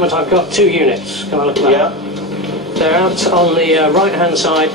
I've got 2 units. Can I look at that? Yeah. They're out on the right-hand side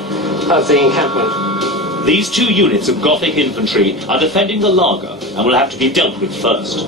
of the encampment. These 2 units of Gothic infantry are defending the Lager and will have to be dealt with first.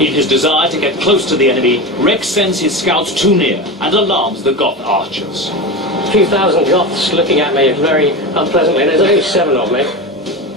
In his desire to get close to the enemy, Rex sends his scouts too near and alarms the Goth archers. A few thousand Goths looking at me very unpleasantly. There's only 7 of me.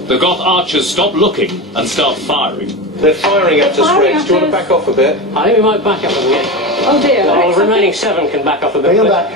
The Goth archers stop looking and start firing. They're firing at us, Rex. Do you want to back off a bit? I think we might back up a bit. Oh dear. Well, the remaining 7 can back off a bit. Bring them back.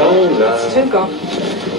Oh no. It's 2 gone.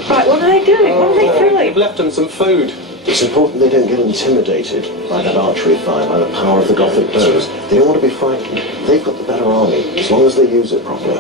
Right, what are they doing? What are they doing? We've left them some food. It's important they don't get intimidated by that archery fire, by the power of the Gothic bows. They ought to be frightened. They've got the better army, as long as they use it properly.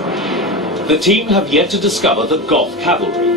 The team have yet to discover the Goth cavalry.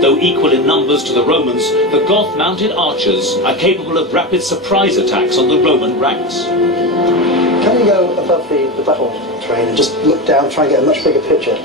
Though equal in numbers to the Romans, the Goth mounted archers are capable of rapid surprise attacks on the Roman ranks. Can we go above the battle terrain and just look down, try and get a much bigger picture?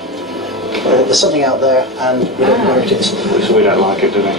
There's something out there, and we don't know where it is. We don't like it, do we?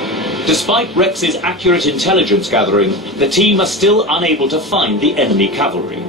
Despite Rex's accurate intelligence gathering, the team are still unable to find the enemy cavalry.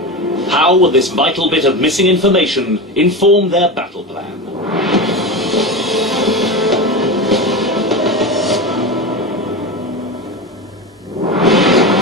How will this vital bit of missing information inform their battle plan?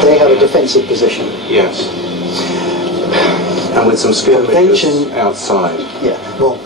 They have a defensive position. Yes. And with some skirmishers outside. Yeah, well,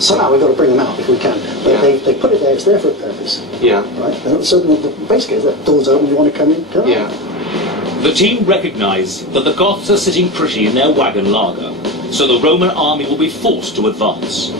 somehow we've got to bring them out if we can. But Yeah. they put it there, it's there for a purpose. Yeah. Right? And so basically, the door's open, you want to come in? Come Yeah. on. The team recognise that the Goths are sitting pretty in their wagon lager, so the Roman army will be forced to advance.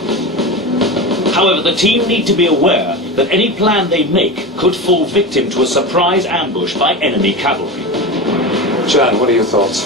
However, the team need to be aware that any plan they make could fall victim to a surprise ambush by enemy cavalry. Jan, what are your thoughts?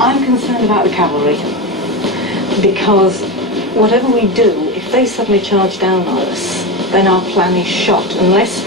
I'm concerned about the cavalry because whatever we do, if they suddenly charge down on us, then our plan is shot unless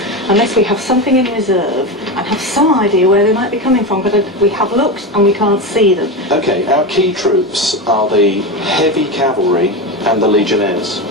we have something in reserve and have some idea where they might be coming from, but we have looked and we can't see them. Okay, our key troops are the heavy cavalry and the legionnaires.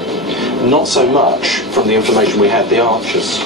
Not so much, from the information we had, the archers.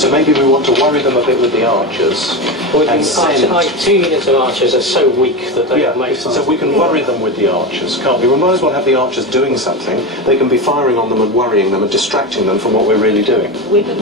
So maybe we want to worry them a bit with the archers. And send... 2 units of archers are so weak that they make sense. So we can worry them with the archers, can't we? We might as well have the archers doing something. They can be firing on them and worrying them and distracting them from what we're really doing.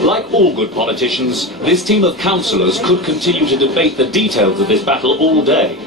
Like all good politicians, this team of councillors could continue to debate the details of this battle all day.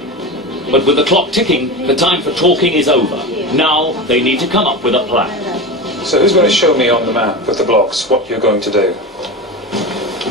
But with the clock ticking, the time for talking is over. Now they need to come up with a plan. So who's going to show me on the map with the blocks what you're going to do?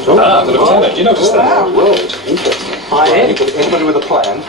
Oh, the lieutenant, you noticed that? Oh, right. Interesting. Anybody with a plan?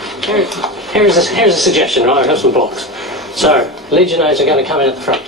Here's a suggestion, right? I have some blocks. So, legionnaires are going to come in at the front.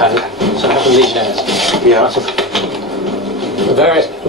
And so I have some legionnaires. Yeah.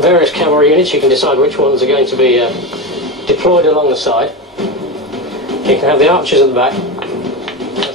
Various cavalry units, you can decide which ones are going to be deployed along the side. You can have the archers at the back.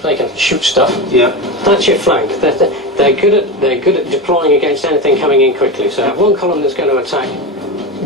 They can shoot stuff. Yeah. That's your flank. They're good at deploying against anything coming in quickly. So I have one column that's going to attack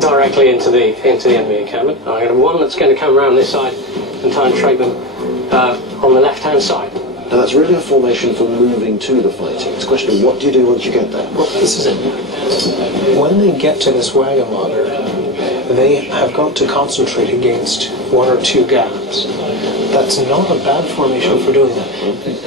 directly into the enemy encampment. I'm going to have one that's going to come around this side and try and trade them on the left-hand side. Now that's really a formation for moving to the fighting. It's a question of what do you do once you get there? Well, this is it. When they get to this wagon ladder, they have got to concentrate against 1 or 2 gaps. That's not a bad formation for doing that.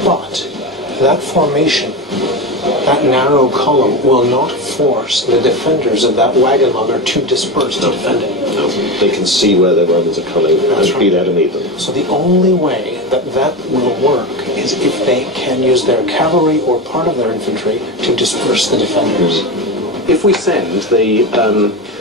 But that formation, that narrow column, will not force the defenders of that wagon ladder to disperse to defend it. No, they can see where the Romans are coming and be there to meet them. So the only way that that will work is if they can use their cavalry or part of their infantry to disperse the defenders. If we send the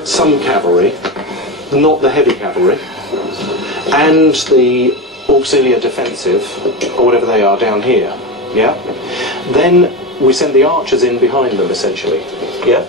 some cavalry, not the heavy cavalry, and the auxiliary defensive, or whatever they are down here, yeah? Then we send the archers in behind them, essentially, yeah?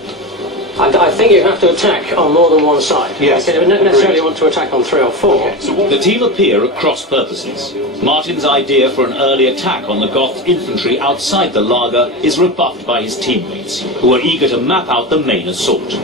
I think you have to attack on more than one side. Yes. You don't necessarily want to attack on 3 or 4. Okay. The team appear at cross purposes. Martin's idea for an early attack on the Goth infantry outside the Lager is rebuffed by his teammates, who are eager to map out the main assault.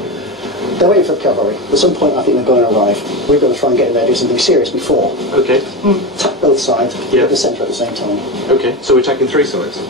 They're waiting for the cavalry. At some point, I think they're going to arrive. We've got to try and get in there, do something serious before. Okay. Attack both sides, Yeah. hit the centre at the same time. Okay, so we're attacking 3 sides?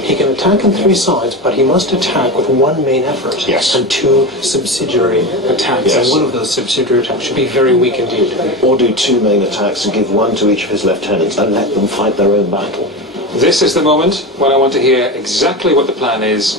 He can attack on 3 sides, but he must attack with one main effort. Yes. And 2 subsidiary attacks. Yes. And one of those subsidiary attacks should be very weak indeed. Or do 2 main attacks and give 1 to each of his lieutenants and let them fight their own battle. This is the moment when I want to hear exactly what the plan is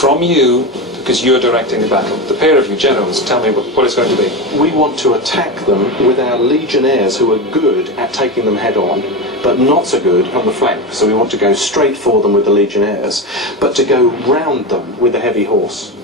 from you, because you're directing the battle. The pair of you, generals, tell me what it's going to be. We want to attack them with our legionnaires who are good at taking them head on, but not so good on the flank. So we want to go straight for them with the legionnaires, but to go round them with the heavy horse.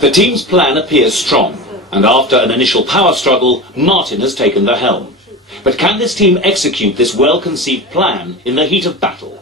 The team's plan appears strong, and after an initial power struggle, Martin has taken the helm. But can this team execute this well-conceived plan in the heat of battle?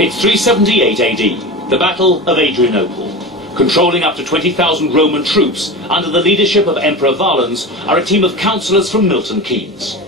It's 378 AD, the Battle of Adrianople. Controlling up to 20,000 Roman troops under the leadership of Emperor Valens are a team of councillors from Milton Keynes.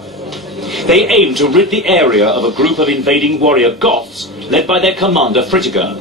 They aim to rid the area of a group of invading warrior Goths led by their commander Fritigern.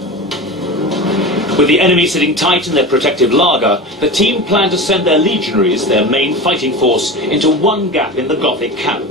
With the enemy sitting tight in their protective laager, the team plan to send their legionaries, their main fighting force, into one gap in the Gothic camp,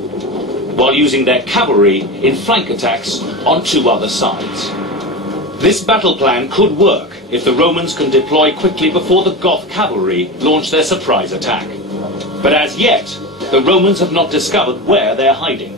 while using their cavalry in flank attacks on 2 other sides. This battle plan could work if the Romans can deploy quickly before the Goth cavalry launch their surprise attack. But as yet, the Romans have not discovered where they're hiding.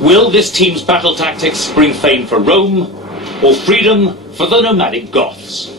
Will this team's battle tactics bring fame for Rome, or freedom for the nomadic Goths?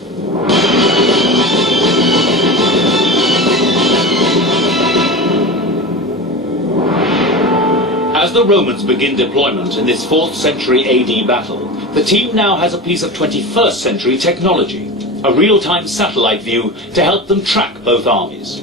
As the Romans begin deployment in this 4th century AD battle, the team now has a piece of 21st century technology, a real-time satellite view to help them track both armies.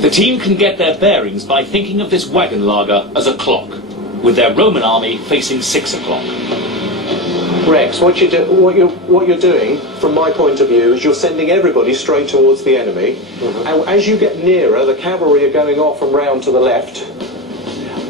The team can get their bearings by thinking of this wagon laager as a clock, with their Roman army facing 6 o'clock. Rex, what you're doing, from my point of view, is you're sending everybody straight towards the enemy. And as you get nearer, the cavalry are going off and round to the left,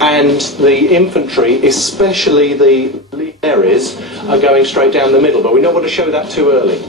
and the infantry, especially the legionaries, are going straight down the middle. But we don't want to show that too early.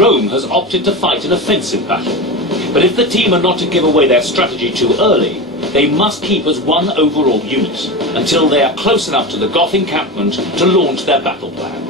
Rome has opted to fight an offensive battle, but if the team are not to give away their strategy too early, they must keep as one overall unit until they are close enough to the Goth encampment to launch their battle plan.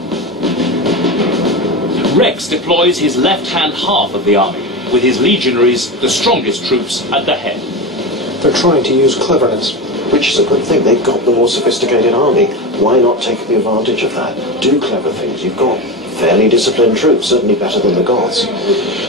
Rex deploys his left-hand half of the army, with his legionaries, the strongest troops, at the head. They're trying to use cleverness. Which is a good thing. They've got the more sophisticated army. Why not take the advantage of that? Do clever things. You've got fairly disciplined troops, certainly better than the Goths.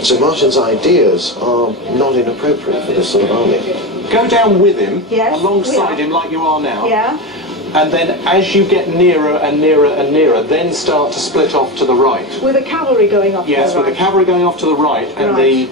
So Martin's ideas are not inappropriate for this sort of army. Go down with him, Yes, alongside yeah. him like you are now. Yeah. And then as you get nearer and nearer and nearer, then start to split off to the right. With the cavalry going off Yes, to the with right. the cavalry going off to the right, and Right.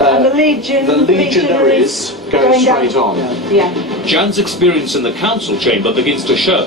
And the legionaries going straight on. Yeah. Jan's experience in the council chamber begins to show.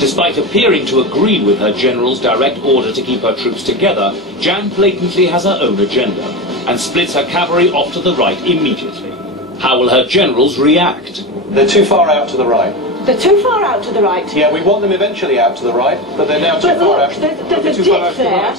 Despite appearing to agree with her general's direct order to keep her troops together, Jan blatantly has her own agenda and splits her cavalry off to the right immediately. How will her generals react? They're too far out to the right. They're too far out to the right. Yeah, we want them eventually out to the right, but they're now too But far look, out. there's a dip there.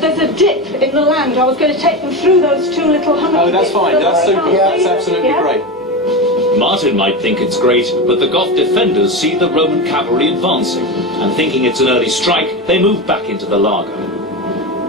There's a dip in the land. I was going to take them through those 2 little hummocky Oh, that's bits, fine. so That's they super. can't That's see. absolutely Yeah? great. Martin might think it's great, but the Goth defenders see the Roman cavalry advancing, and thinking it's an early strike, they move back into the laager.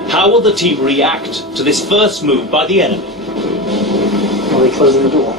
How will the team react to this first move by the enemy? Are they closing the door?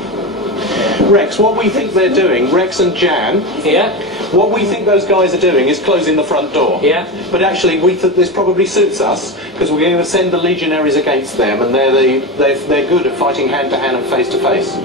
Rex, what we think they're doing, Rex and Jan, Yeah? what we think those guys are doing is closing the front door. Yeah. But actually, we think this probably suits us, because we're going to send the legionaries against them, and they're good at fighting hand to hand and face to face.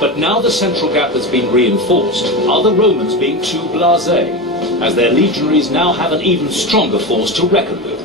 But now the central gap has been reinforced, are the Romans being too blasé, as their legionaries now have an even stronger force to reckon with?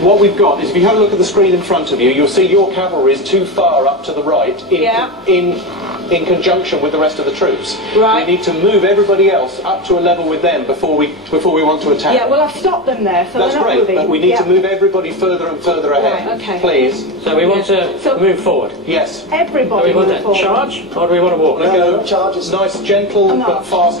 What we've got is, if you have a look at the screen in front of you, you'll see your cavalry is too far up to the right in conjunction with the rest of the troops. Right. We need to move everybody else up to a level with them before we want to attack. Yeah, well, I've stopped them there, so That's they're not great, moving. but we need Yeah. to move everybody further and further ahead. Right, okay. Please. So we want to So- move forward. Yes. Do Everybody we want move to forward. charge, or do we want to walk? We'll go charges. nice, gentle, No. but fast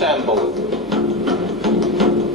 amble.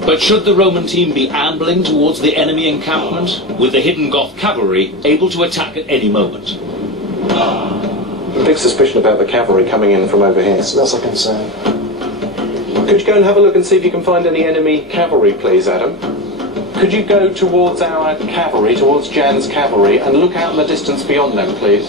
But should the Roman team be ambling towards the enemy encampment, with the hidden Goth cavalry able to attack at any moment? Big suspicion about the cavalry coming in from over here. That's a concern. Because Could you go and have a look and see if you can find any enemy cavalry, please, Adam? Could you go towards our cavalry, towards Jan's cavalry, and look out in the distance beyond them, please?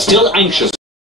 Still anxious